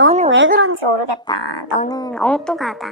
너는 왜 그런지 모르겠다. 너는 엉뚱하다.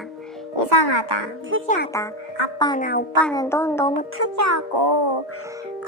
이상하다. 특이하다. 아빠나 오빠는 넌 너무 특이하고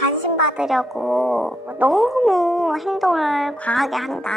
관심 받으려고 너무 행동을 과하게 한다.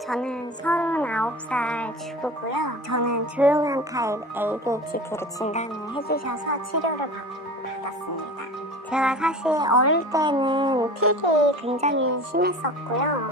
저는 39살 주부고요. 저는 조용한 타입 ADHD로 진단을 해주셔서 치료를 받았습니다. 제가 사실 어릴 때는 틱이 굉장히 심했었고요.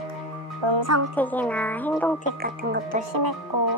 음성틱이나 행동틱 같은 것도 심했고,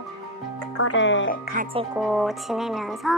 그거를 가지고 지내면서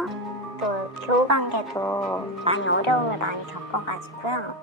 또 교우관계도 많이 어려움을 많이 겪어가지고요.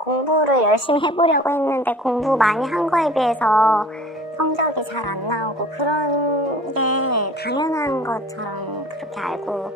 공부를 열심히 해보려고 했는데 공부 많이 한 거에 비해서 성적이 잘 안 나오고 그런 게 당연한 것처럼 그렇게 알고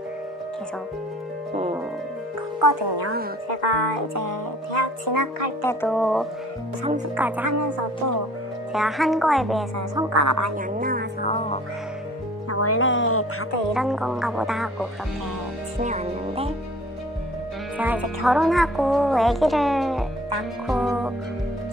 계속 컸거든요. 제가 이제 대학 진학할 때도 삼수까지 하면서도 제가 한 거에 비해서 성과가 많이 안 나와서 원래 다들 이런 건가 보다 하고 그렇게 지내왔는데, 제가 이제 결혼하고 아기를 낳고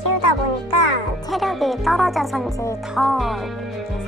키우다 보니까 체력이 떨어져서인지 더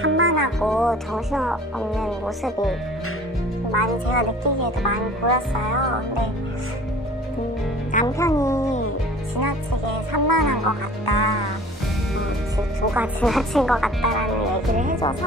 산만하고 정신없는 모습이 많이 제가 느끼기에도 많이 보였어요. 근데 남편이 지나치게 산만한 것 같다, 기두가 지나친 것 같다라는 얘기를 해줘서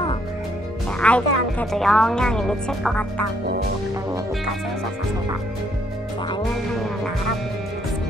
아이들한테도 영향이 미칠 것 같다고 그런 얘기까지 해줘서 제가 안면상이라는 알아보게 되었습니다.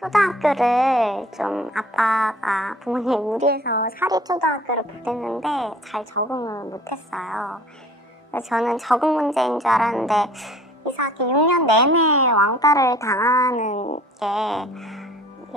초등학교를 좀 아빠가 부모님이 무리해서 사립초등학교를 보냈는데 잘 적응을 못했어요. 그래서 저는 적응 문제인 줄 알았는데 이상하게 6년 내내 왕따를 당하는 게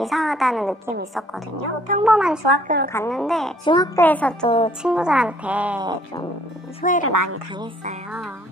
이상하다는 느낌이 있었거든요. 평범한 중학교를 갔는데 중학교에서도 친구들한테 좀 소외를 많이 당했어요.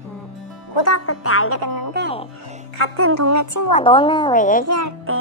고등학교 때 알게 됐는데 같은 동네 친구가 너는 왜 얘기할 때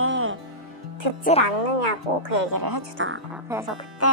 듣질 않느냐고 그 얘기를 해주더라고요. 그래서 그때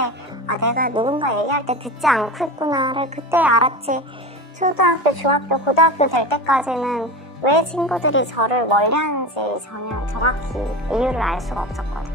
내가 누군가 얘기할 때 듣지 않고 있구나를 그때 알았지, 초등학교, 중학교, 고등학교 될 때까지는 왜 친구들이 저를 멀리하는지 전혀 정확히 이유를 알 수가 없었거든요.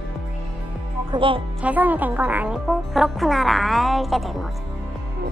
그게 개선이 된 건 아니고 그렇구나를 알게 된 거죠.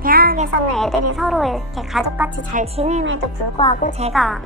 대학에서는 애들이 서로 이렇게 가족같이 잘 지냄에도 불구하고 제가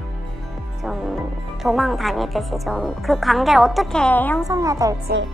좀 도망 다니듯이 좀 그 관계를 어떻게 형성해야 될지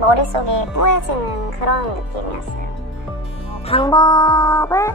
머릿속이 뿌얘지는 그런 느낌이었어요. 방법을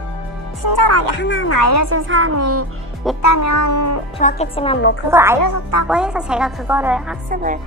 친절하게 하나하나 알려준 사람이 있다면 좋았겠지만 그걸 알려줬다고 해서 제가 그거를 학습을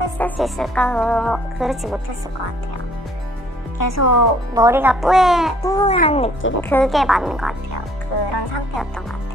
했을 수 있을까, 그렇지 못했을 것 같아요. 계속 머리가 뿌한 느낌, 그게 맞는 것 같아요. 그런 상태였던 것 같아요.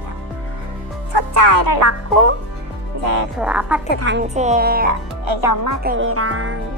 첫째 아이를 낳고 이제 그 아파트 단지에 애기 엄마들이랑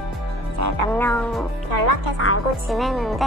이제 몇 명 연락해서 알고 지내는데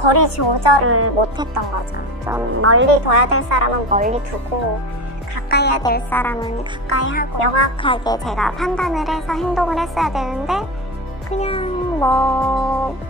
거리 조절을 못했던 거죠. 좀 멀리 둬야 될 사람은 멀리 두고 가까이 해야 될 사람은 가까이 하고 명확하게 제가 판단을 해서 행동을 했어야 되는데 그냥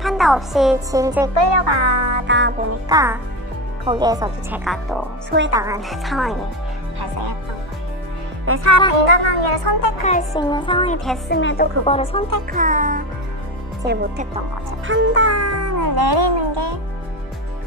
판단 없이 질질 끌려가다 보니까 거기에서도 제가 또 소외당하는 상황이 발생했던 거예요. 인간관계를 선택할 수 있는 상황이 됐음에도 그거를 선택하지 못했던 거죠. 판단을 내리는 게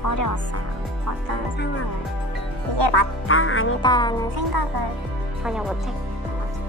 어려웠어요. 어떤 상황을. 이게 맞다? 아니다라는 생각을 전혀 못했던 거죠.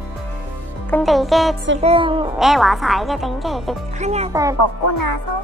근데 이게 지금에 와서 알게 된 게 이게 한약을 먹고 나서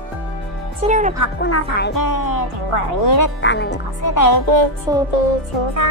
치료를 받고 나서 알게 된 거예요. 이랬다는 것을. ADHD 증상이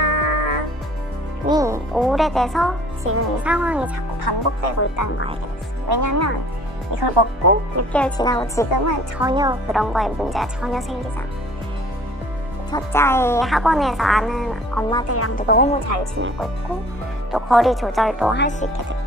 오래돼서 지금 이 상황이 자꾸 반복되고 있다는 걸 알게 됐어요. 왜냐면 이걸 먹고 6개월 지나고 지금은 전혀 그런 거에 문제가 전혀 생기지 않아요. 첫째 아이 학원에서 아는 엄마들이랑도 너무 잘 지내고 있고 또 거리 조절도 할 수 있게 됐고,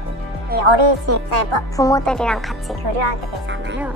이 어린이집에 부모들이랑 같이 교류하게 되잖아요.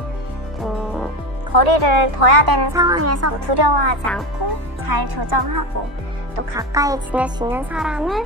거리를 둬야 되는 상황에서 두려워하지 않고 잘 조정하고 또 가까이 지낼 수 있는 사람을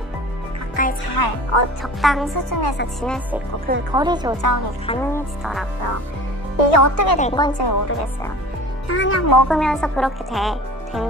가까이 잘 적당 수준에서 지낼 수 있고 그 거리 조정이 가능해지더라고요. 이게 어떻게 된 건지 모르겠어요. 한약 먹으면서 그렇게 된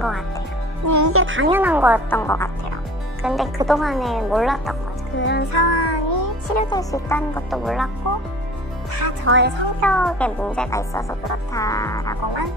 것 같아요. 그냥 이게 당연한 거였던 것 같아요. 근데 그동안에 몰랐던 거죠. 그런 상황이 치료될 수 있다는 것도 몰랐고 다 저의 성격에 문제가 있어서 그렇다라고만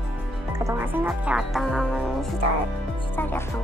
그동안 생각해왔던 시절이었던 거죠.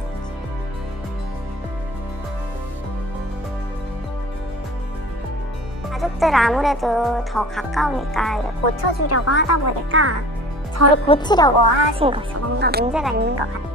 가족들 아무래도 더 가까우니까 고쳐주려고 하다 보니까 저를 고치려고 하신 거죠. 뭔가 문제가 있는 것 같다.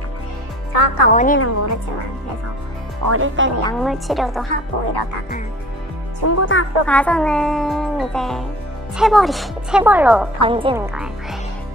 정확한 원인은 모르지만. 그래서 어릴 때는 약물 치료도 하고 이러다가 중고등학교 가서는 이제 체벌로 번지는 거예요.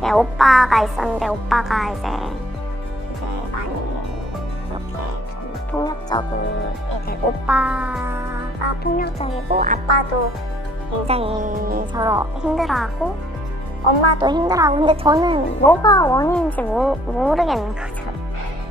네, 오빠가 있었는데 오빠가 이제 많이 그렇게 좀 폭력적으로 이제 오빠가 폭력적이고 아빠도 굉장히 저를 힘들어하고 엄마도 힘들어하고 근데 저는 뭐가 원인인지 모르겠는 거죠.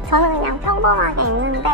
저는 그냥 평범하게 있는데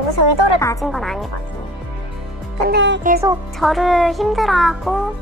무슨 의도를 가진 건 아니거든요. 근데 계속 저를 힘들어하고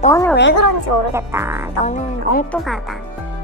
너는 왜 그런지 모르겠다. 너는 엉뚱하다.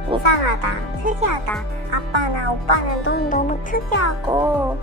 이상하다. 특이하다. 아빠나 오빠는 넌 너무 특이하고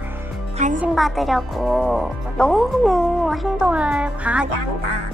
관심 받으려고 너무 행동을 과하게 한다.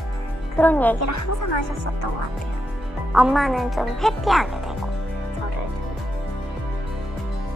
그런 얘기를 항상 하셨었던 것 같아요. 엄마는 좀 회피하게 되고 저를 좀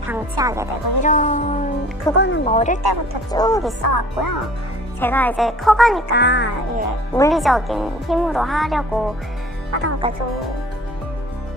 방치하게 되고 이런 그거는 뭐 어릴 때부터 쭉 있어왔고요. 제가 이제 커가니까 물리적인 힘으로 하려고 하다 보니까 좀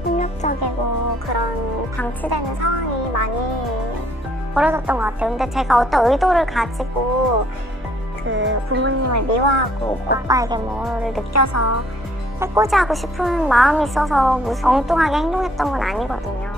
폭력적이고 그런 방치되는 상황이 많이 벌어졌던 것 같아요. 근데 제가 어떤 의도를 가지고 그 부모님을 미워하고 오빠에게 뭐를 느껴서 해코지하고 싶은 마음이 있어서 무슨 엉뚱하게 행동했던 건 아니거든요.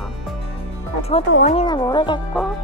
저도 원인을 모르겠고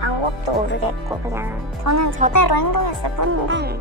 방법도 모르겠고 그냥 저는 저대로 행동했을 뿐인데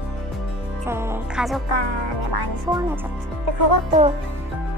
이제 가족 간에 많이 소원해졌죠. 근데 그것도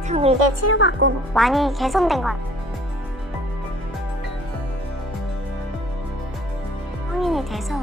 참 이게 치료받고 많이 개선된 것 같아요. 성인이 돼서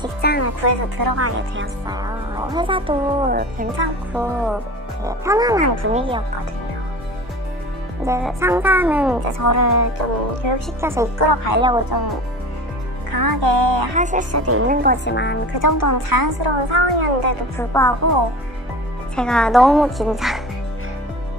직장을 구해서 들어가게 되었어요. 회사도 괜찮고 되게 편안한 분위기였거든요. 근데 상사는 이제 저를 좀 교육시켜서 이끌어 가려고 좀 강하게 하실 수도 있는 거지만 그 정도는 자연스러운 상황이었는데도 불구하고 제가 너무 긴장을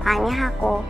많이 하고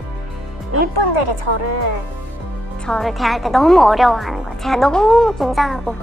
일분들이 저를 대할 때 너무 어려워하는 거예요. 제가 너무 긴장하고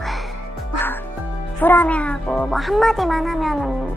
불안해하고 뭐 한마디만 하면은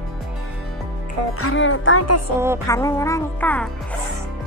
그 발을 떨듯이 반응을 하니까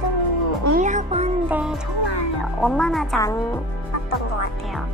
좀 이해하고 하는데 정말 원만하지 않았던 것 같아요.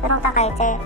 그러다가 이제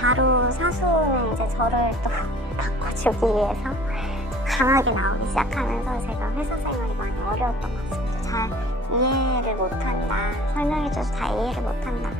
바로 사수는 이제 저를 또 바꿔주기 위해서 강하게 나오기 시작하면서 제가 회사 생활이 많이 어려웠던 것 같습니다. 잘 이해를 못한다. 설명해줘서 잘 이해를 못한다.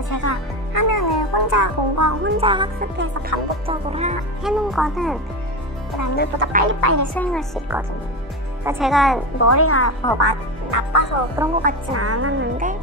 제가 하면은 혼자 공부하고 혼자 학습해서 반복적으로 해놓은 거는 남들보다 빨리빨리 수행할 수 있거든요. 그러니까 제가 머리가 나빠서 그런 것 같진 않았는데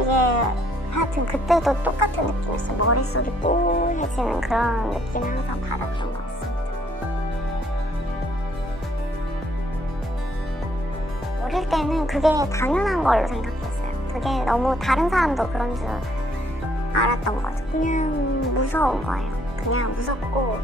이게 하여튼 그때도 똑같은 느낌이었어요. 머릿속이 뿌해지는 그런 느낌을 항상 받았던 것 같습니다. 어릴 때는 그게 당연한 걸로 생각했어요. 그게 너무 다른 사람도 그런 줄 알았던 거죠. 그냥 무서운 거예요. 그냥 무섭고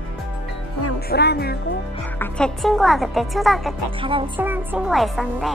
그냥 불안하고 제 친구가 그때 초등학교 때 가장 친한 친구가 있었는데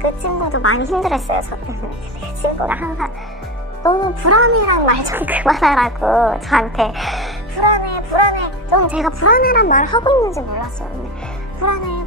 그 친구도 많이 힘들었어요. 저 때문에. 그 친구가 항상 너는 불안해란 말 좀 그만하라고 저한테 불안해 좀 제가 불안해란 말을 하고 있는지 몰랐어요. 근데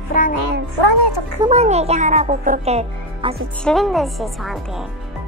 불안해 좀 그만 얘기하라고 그렇게 아주 질린 듯이 저한테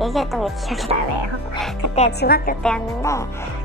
얘기했던 게 기억이 나네요. 그때 중학교 때였는데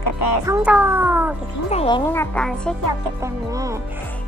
그때 성적이 굉장히 예민했던 시기였기 때문에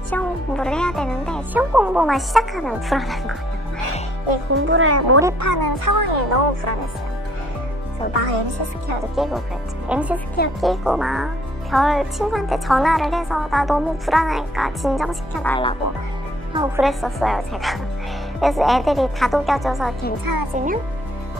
시험 공부를 해야 되는데 시험 공부만 시작하면 불안한 거예요. 이 공부를 몰입하는 상황이 너무 불안했어요. 그래서 막 MC 스퀘어도 끼고 그랬죠. MC 스퀘어 끼고 막 별 친구한테 전화를 해서 나 너무 불안하니까 진정시켜달라고 하고 그랬었어요, 제가. 그래서 애들이 다독여줘서 괜찮아지면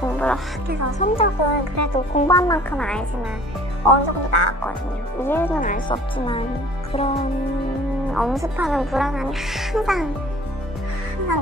공부를 확 해서 성적은 그래도 공부한 만큼은 아니지만 어느 정도 나왔거든요. 이유는 알 수 없지만 그런 엄습하는 불안함이 항상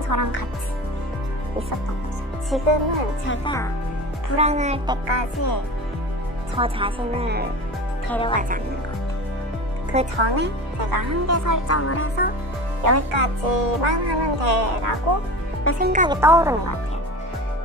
저랑 같이 있었던 거죠. 지금은 제가 불안할 때까지 저 자신을 데려가지 않는 것 같아요. 그 전에 제가 한계 설정을 해서 여기까지만 하면 돼라고 그 생각이 떠오르는 것 같아요.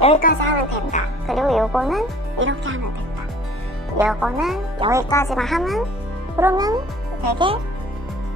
여기까지 하면 된다. 그리고 요거는 이렇게 하면 된다. 요거는 여기까지만 하면 그러면 되게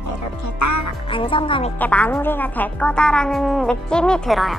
이렇게 딱 안정감 있게 마무리가 될 거다라는 느낌이 들어요.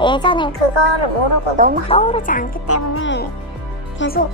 예전엔 그거를 모르고 너무 떠오르지 않기 때문에 계속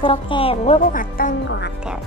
그렇게 몰고 갔던 것 같아요.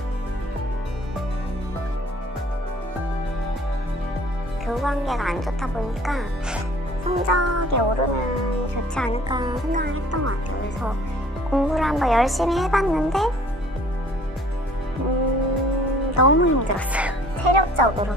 교우관계가 안 좋다 보니까 성적이 오르면 좋지 않을까 생각을 했던 것 같아요. 그래서 공부를 한번 열심히 해봤는데 너무 힘들었어요. 체력적으로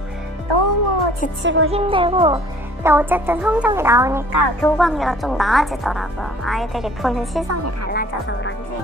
너무 지치고 힘들고. 근데 어쨌든 성적이 나오니까 교우관계가 좀 나아지더라고요. 아이들이 보는 시선이 달라져서 그런지.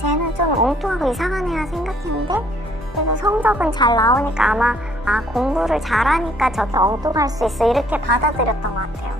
쟤는 좀 엉뚱하고 이상한 애야 생각했는데 그래서 성적은 잘 나오니까 아마 공부를 잘하니까 저게 엉뚱할 수 있어 이렇게 받아들였던 것 같아요.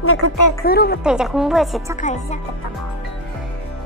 근데 그때 그로부터 이제 공부에 집착하기 시작했던 거예요.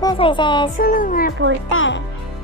그래서 이제 수능을 볼 때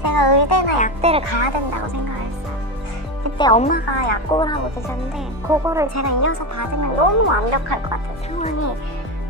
제가 의대나 약대를 가야 된다고 생각을 했어요. 그때 엄마가 약국을 하고 계셨는데 그거를 제가 이어서 받으면 너무 완벽할 것 같은 상황이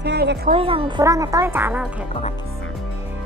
제가 이제 더 이상 불안에 떨지 않아도 될 것 같았어요.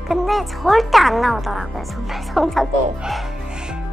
근데 절대 안 나오더라고요. 정말 성적이.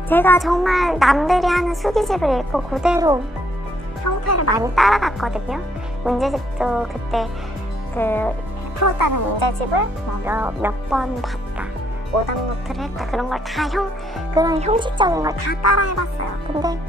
제가 정말 남들이 하는 수기집을 읽고 그대로 형태를 많이 따라갔거든요. 문제집도 그때 풀었다는 문제집을 몇 번 봤다. 오답노트를 했다. 그런 걸 다 그런 형식적인 걸 다 따라해봤어요. 근데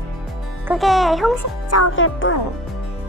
그게 형식적일 뿐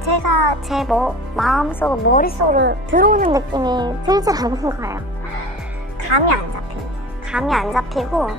제가 제 마음속, 머릿속으로 들어오는 느낌이 들지 않는 거예요. 감이 안 잡히고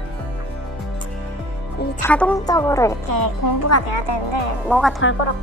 이 자동적으로 이렇게 공부가 돼야 되는데 뭐가 덜그럭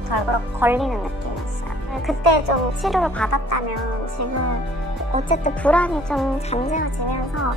걸리는 느낌이었어요. 그때 좀 치료를 받았다면 지금 어쨌든 불안이 좀 잠재워지면서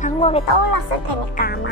방법이 떠올랐을 테니까 아마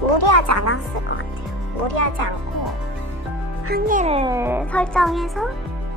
무리하지 않았을 것 같아요. 무리하지 않고 한계를 설정해서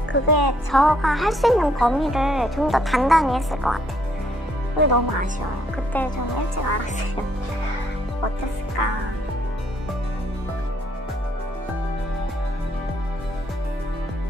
그게 저가 할 수 있는 범위를 좀 더 단단히 했을 것 같아요. 그게 너무 아쉬워요. 그때 좀 일찍 알았으면 어땠을까.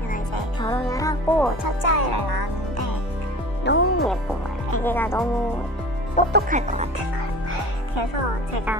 제가 이제 결혼을 하고 첫째 아이를 낳았는데 너무 예쁜 거예요. 아기가 너무 똑똑할 것 같은 거예요. 그래서 제가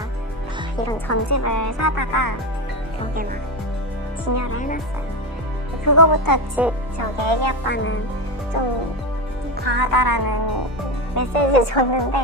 이런 전집을 사다가 여기에 막 진열을 해놨어요. 그거부터 저기 애기 아빠는 좀 과하다라는 메시지를 줬는데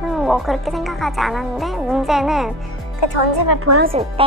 저는 뭐 그렇게 생각하지 않았는데 문제는 그 전집을 보여줄 때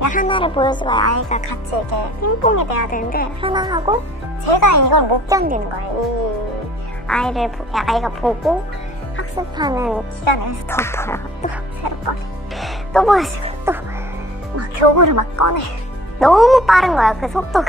하나를 보여주고 아이가 같이 이렇게 핑퐁이 돼야 되는데 하나 하고 제가 이걸 못 견디는 거예요. 이 아이가 보고 학습하는 기간을 해서 덮어요. 또 새로 꺼내. 또 보여주고 또 막 교구를 막 꺼내. 너무 빠른 거야, 그 속도가.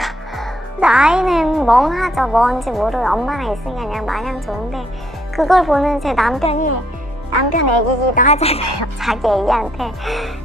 근데 아이는 멍하죠. 뭔지 모르고 엄마랑 있으니까 그냥 마냥 좋은데 그걸 보는 제 남편 애기기도 하잖아요. 자기 애기한테.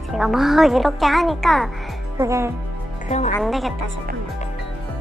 제가 막 이렇게 하니까 그게 그러면 안 되겠다 싶은 거예요.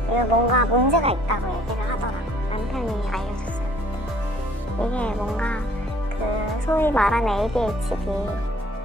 이거 뭔가 문제가 있다고 얘기를 하더라고요. 남편이 알려줬어요. 이게 뭔가 그 소위 말하는 ADHD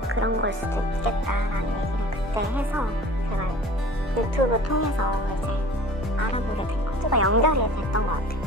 그런 걸 수도 있겠다라는 얘기를 그때 해서 제가 유튜브 통해서 이제 알아보게 된 거죠. 연결이 됐던 것 같아요.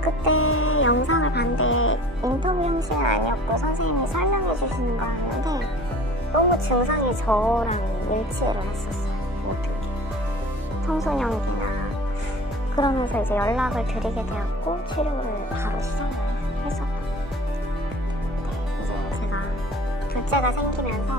그때 영상을 봤는데 인터뷰 형식은 아니었고 선생님이 설명해 주시는 거였는데 너무 증상이 저랑 일치를 했었어요. 모든 게. 청소년기나 그러면서 이제 연락을 드리게 되었고 치료를 바로 시작을 했었고 이제 제가 둘째가 생기면서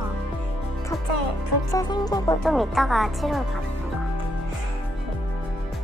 둘째 생기고 좀 있다가 치료를 받았던 것 같아요.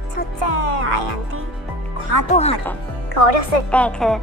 첫째 아이한테 과도하게 어렸을 때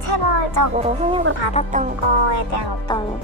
체벌적으로 훈육을 받았던 거에 대한 어떤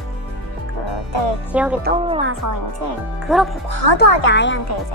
그때 기억이 떠올라서인지 그렇게 과도하게 아이한테 이제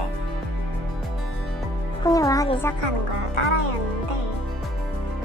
훈육을 하기 시작하는 거예요. 딸아이였는데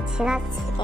지나치게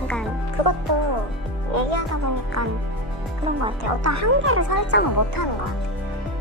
그러니까 그것도 얘기하다 보니까 그런 것 같아요. 어떤 한계를 설정을 못하는 것 같아요.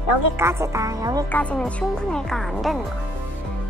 여기까지다. 여기까지는 충분히가 안 되는 것 같아요.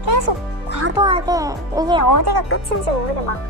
계속 과도하게 이게 어디가 끝인지 모르게 막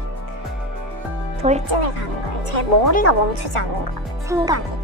돌진해 가는 거예요. 제 머리가 멈추지 않는 거야, 생각이.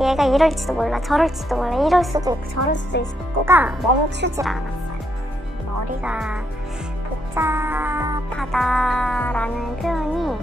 얘가 이럴지도 몰라, 저럴지도 몰라, 이럴 수도 있고 저럴 수도 있고가 멈추질 않았어요. 머리가 복잡하다라는 표현이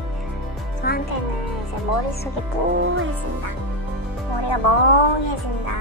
저한테는 이제 머릿속이 뿌해진다, 머리가 멍해진다,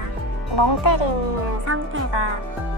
멍 때리는 상태가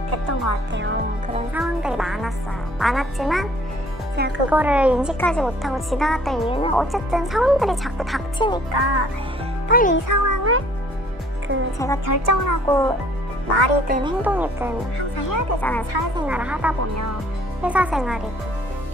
됐던 것 같아요. 그런 상황들이 많았지만 제가 그거를 인식하지 못하고 지나갔던 이유는 어쨌든 상황들이 자꾸 닥치니까 빨리 이 상황을 제가 결정을 하고 말이든 행동이든 항상 해야 되잖아요. 사회생활을 하다 보면 회사 생활이든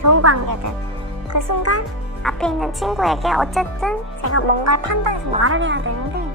교우관계든 그 순간 앞에 있는 친구에게 어쨌든 제가 뭔가를 판단해서 말을 해야 되는데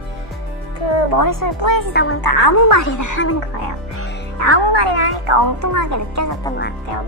그 머릿속이 뿌얘지다 보니까 아무 말이나 하는 거예요. 아무 말이나 하니까 엉뚱하게 느껴졌던 것 같아요.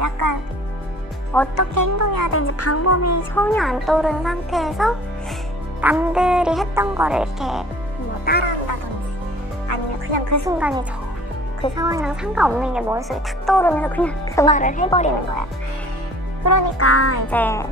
약간 어떻게 행동해야 되는지 방법이 전혀 안 떠오르는 상태에서 남들이 했던 거를 이렇게 따라한다든지 아니면 그냥 그 순간이 그 상황이랑 상관없는 게 머릿속에 탁 떠오르면서 그냥 그 말을 해버리는 거야. 그러니까 이제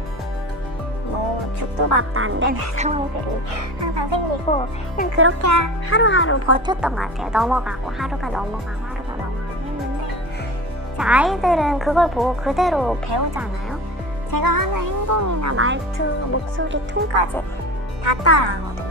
죽도 밥도 안 되는 상황들이 항상 생기고 그냥 그렇게 하루하루 버텼던 것 같아요. 하루가 넘어가고 했는데 이제 아이들은 그걸 보고 그대로 배우잖아요. 제가 하는 행동이나 말투, 목소리, 톤까지 다 따라하거든요.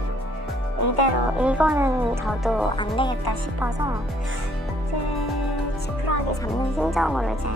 이거는 저도 안 되겠다 싶어서 이제 지푸라기 잡는 심정으로 이제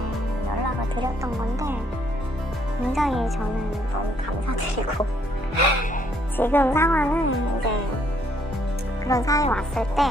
연락을 드렸던 건데 굉장히 저는 너무 감사드리고 지금 상황은 이제 그런 상황이 왔을 때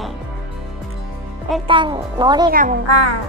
일단 머리가 뭔가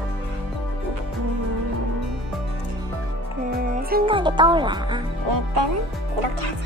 그 생각이 떠올라요. 이때는 이렇게 하자.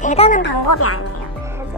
대단한 방법이 아니에요.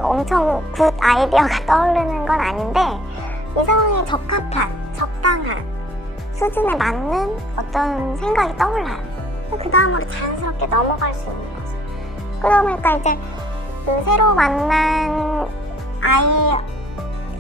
엄청 굿 아이디어가 떠오르는 건 아닌데 이 상황에 적당한 수준에 맞는 어떤 생각이 떠올라요. 그 다음으로 자연스럽게 넘어갈 수 있는 거죠. 그러다 보니까 이제 그 새로 만난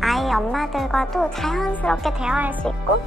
아이 엄마들과도 자연스럽게 대화할 수 있고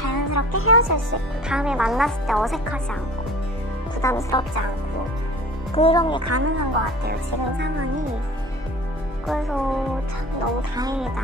자연스럽게 헤어질 수 있고 다음에 만났을 때 어색하지 않고 부담스럽지 않고 그런 게 가능한 것 같아요. 지금 상황이. 그래서 참 너무 다행이다.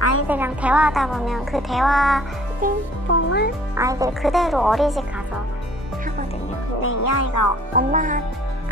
아이들이랑 대화하다 보면 그 대화 행동을 아이들이 그대로 어린이집 가서 하거든요. 근데 이 아이가 엄마가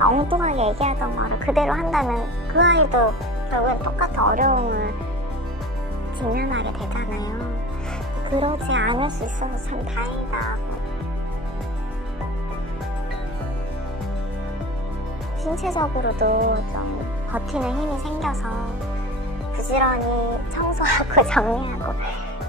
엉뚱하게 얘기하던 거를 그대로 한다면 그 아이도 결국엔 똑같은 어려움을 직면하게 되잖아요. 그러지 않을 수 있어서 참 다행이다. 신체적으로도 좀 버티는 힘이 생겨서 부지런히 청소하고 정리하고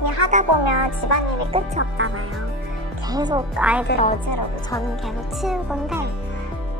하다 보면 집안일이 끝이 없잖아요. 계속 아이들 어지러고 저는 계속 치우고인데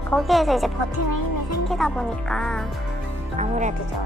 거기에서 이제 버티는 힘이 생기다 보니까 아무래도 좀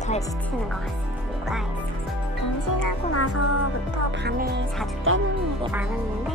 덜 지치는 것 같습니다. 육아에 있어서. 임신하고 나서부터 밤에 자주 깨는 일이 많았는데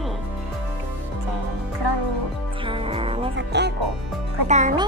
이제 그런 잠에서 깨고 그 다음에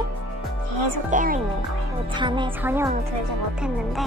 계속 깨어있는 거예요. 잠에 전혀 들지 못했는데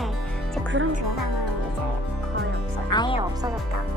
이제 그런 증상은 이제 거의 아예 없어졌다고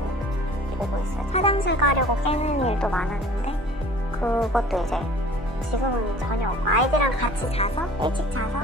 보고 있어요. 화장실 가려고 깨는 일도 많았는데 그것도 이제 지금은 전혀 없고 아이들이랑 같이 자서 일찍 자서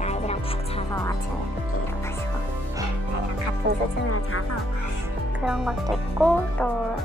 아이들이랑 푹 자서 아침에 이렇게 일어나서 아이들이랑 같은 수준으로 자서 그런 것도 있고 또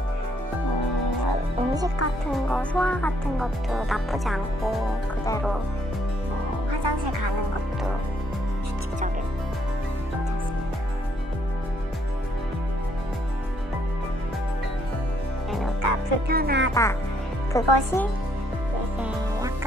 음식 같은 거, 소화 같은 것도 나쁘지 않고 그대로 화장실 가는 것도 규칙적이고 괜찮습니다. 그러니까 불편하다. 그것이 이게 약간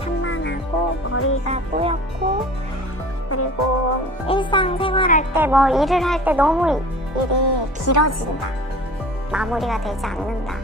산만하고 머리가 뿌옇고 그리고 일상생활할 때 일을 할 때 너무 일이 길어진다. 마무리가 되지 않는다.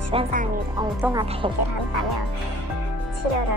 주변 사람이 엉뚱하다 얘기를 한다면 치료를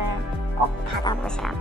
꼭 받아보시라고